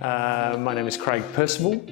My name is Craig Percival.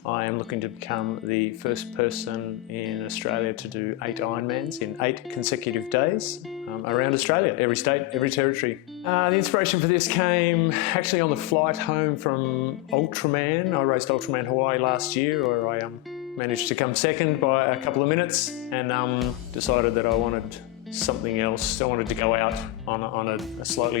I am looking to become the first person in Australia to do 8 Ironmans in 8 consecutive days around Australia, every state, every territory. The inspiration for this came actually on the flight home from Ultraman. I raced Ultraman Hawaii last year, where I managed to come second by a couple of minutes, and decided that I wanted something else. I wanted to go out on a slightly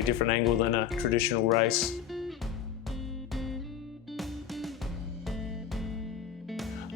different angle than a traditional race.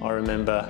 I remember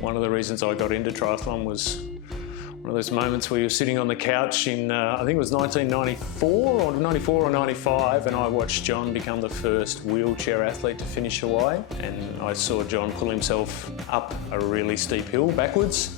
one of the reasons I got into triathlon was one of those moments where you're sitting on the couch in, I think it was 1994 or 95, and I watched John become the first wheelchair athlete to finish Hawaii. And I saw John pull himself up a really steep hill backwards.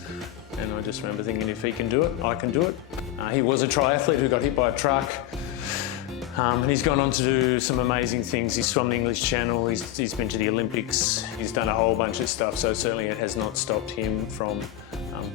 And I just remember thinking, if he can do it, I can do it. He was a triathlete who got hit by a truck. And he's gone on to do some amazing things. He's swum the English Channel, he's been to the Olympics, he's done a whole bunch of stuff, so certainly it has not stopped him from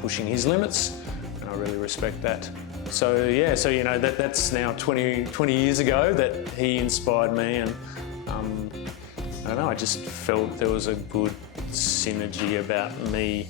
pushing his limits, and I really respect that. So yeah, you know, that's now 20 years ago that he inspired me, and I don't know, I just felt there was a good synergy about me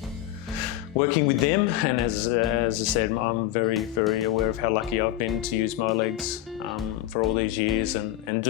working with them, and as I said, I'm very, very aware of how lucky I've been to use my legs for all these years and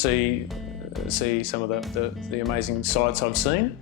see some of the amazing sights I've seen.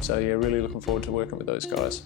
So yeah, really looking forward to working with those guys.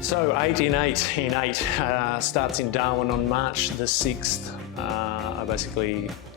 So 8 in 8 in 8 starts in Darwin on March the 6th.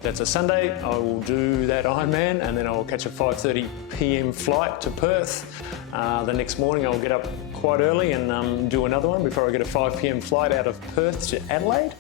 That's a Sunday. I will do that Ironman, and then I will catch a 5:30 p.m. flight to Perth. The next morning I'll get up quite early and do another one before I get a 5 p.m. flight out of Perth to Adelaide.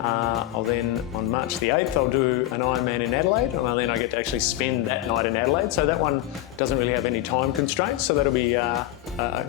I'll then, on March the 8th, I'll do an Ironman in Adelaide, and then I get to actually spend that night in Adelaide. So that one doesn't really have any time constraints, so that'll be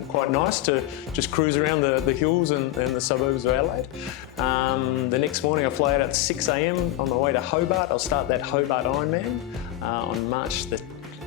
quite nice to just cruise around the hills and the suburbs of Adelaide. The next morning I fly out at 6 a.m. on my way to Hobart. I'll start that Hobart Ironman on March the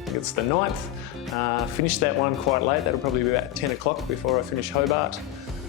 9th. Finish that one quite late. That'll probably be about 10 o'clock before I finish Hobart.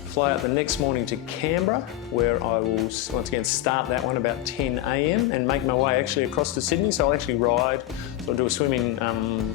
Fly out the next morning to Canberra, where I will once again start that one about 10 a.m. and make my way actually across to Sydney. So I'll actually ride, so I'll do a swim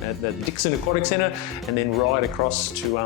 at the Dixon Aquatic Centre, and then ride across to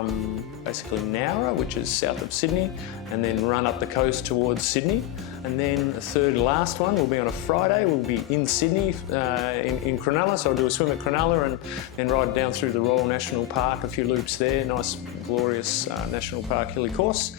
basically Nowra, which is south of Sydney, and then run up the coast towards Sydney. And then the third last one will be on a Friday. We'll be in Sydney, in Cronulla, so I'll do a swim at Cronulla and then ride down through the Royal National Park, a few loops there, nice glorious National Park hilly course,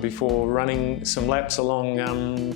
before running some laps along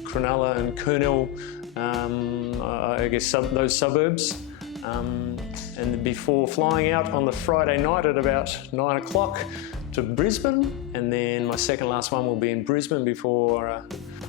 Cronulla and Kurnell, I guess those suburbs. And before flying out on the Friday night at about 9 o'clock to Brisbane, and then my second last one will be in Brisbane before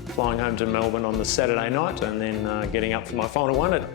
flying home to Melbourne on the Saturday night, and then getting up for my final one at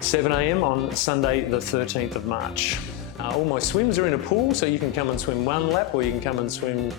7 a.m. on Sunday the 13th of March. All my swims are in a pool, so you can come and swim one lap, or you can come and swim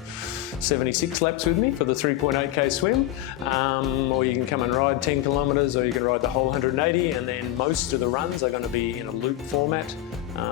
76 laps with me for the 3.8k swim, or you can come and ride 10 kilometres, or you can ride the whole 180, and then most of the runs are going to be in a loop format.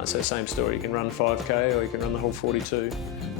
So same story, you can run 5k or you can run the whole 42.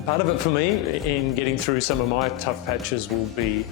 Part of it for me in getting through some of my tough patches will be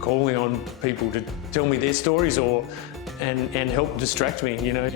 calling on people to tell me their stories and help distract me. You know,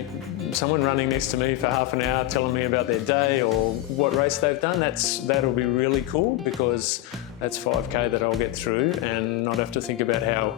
someone running next to me for half an hour telling me about their day or what race they've done, that'll be really cool, because that's 5k that I'll get through and not have to think about how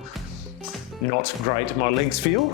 not great my legs feel.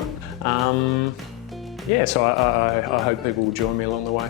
Yeah, so I hope people will join me along the way.